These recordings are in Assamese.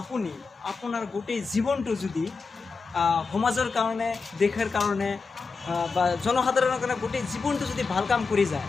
আপুনি আপোনাৰ গোটেই জীৱনটো যদি সমাজৰ কাৰণে দেশৰ কাৰণে বা জনসাধাৰণৰ কাৰণে গোটেই জীৱনটো যদি ভাল কাম কৰি যায়,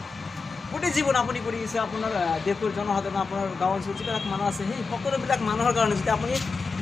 গোটেই জীৱন আপুনি কৰি গৈছে আপোনাৰ দেশৰ জনসাধাৰণ আপোনাৰ গাঁও অঞ্চলত যিবিলাক মানুহ আছে সেই সকলোবিলাক মানুহৰ কাৰণে যদি আপুনি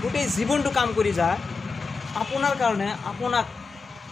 গোটেই জীৱনটো কাম কৰি যায়, আপোনাৰ কাৰণে আপোনাক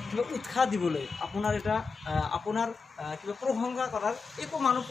কিবা উৎসাহ দিবলৈ আপোনাৰ এটা আপোনাৰ কিবা প্ৰশংসা কৰাৰ একো মানুহ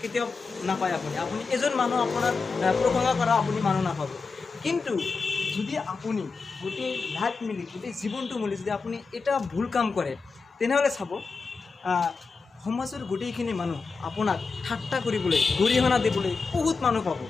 কেতিয়াও নাপায়। আপুনি এজন মানুহ আপোনাৰ প্ৰশংসা কৰা আপুনি মানুহ নাপাব। কিন্তু যদি আপুনি গোটেই লাইফ মিলি গোটেই জীৱনটো মিলি যদি আপুনি এটা ভুল কাম কৰে, তেনেহ'লে চাব সমাজৰ গোটেইখিনি মানুহ আপোনাক ঠাট্টা কৰিবলৈ গৰিহণা দিবলৈ বহুত মানুহ পাব।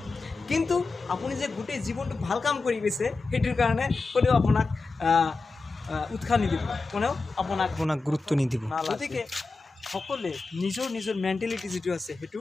কিন্তু আপুনি যে গোটেই জীৱনটো ভাল কাম কৰি গৈছে সেইটোৰ কাৰণে কোনেও আপোনাক উৎসাহ নিদিব, কোনেও আপোনাক গুৰুত্ব নিদিব। গতিকে সকলোৱে নিজৰ নিজৰ মেণ্টেলিটি যিটো আছে সেইটো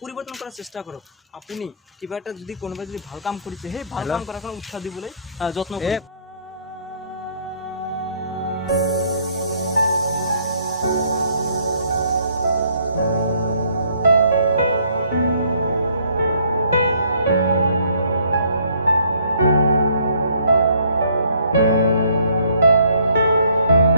পৰিৱৰ্তন কৰাৰ চেষ্টা কৰক। আপুনি কিবা এটা যদি কোনোবাই যদি ভাল কাম কৰিছে সেই ভাল কাম কৰাৰ কাৰণে উৎসাহ দিবলৈ যত্ন কৰক।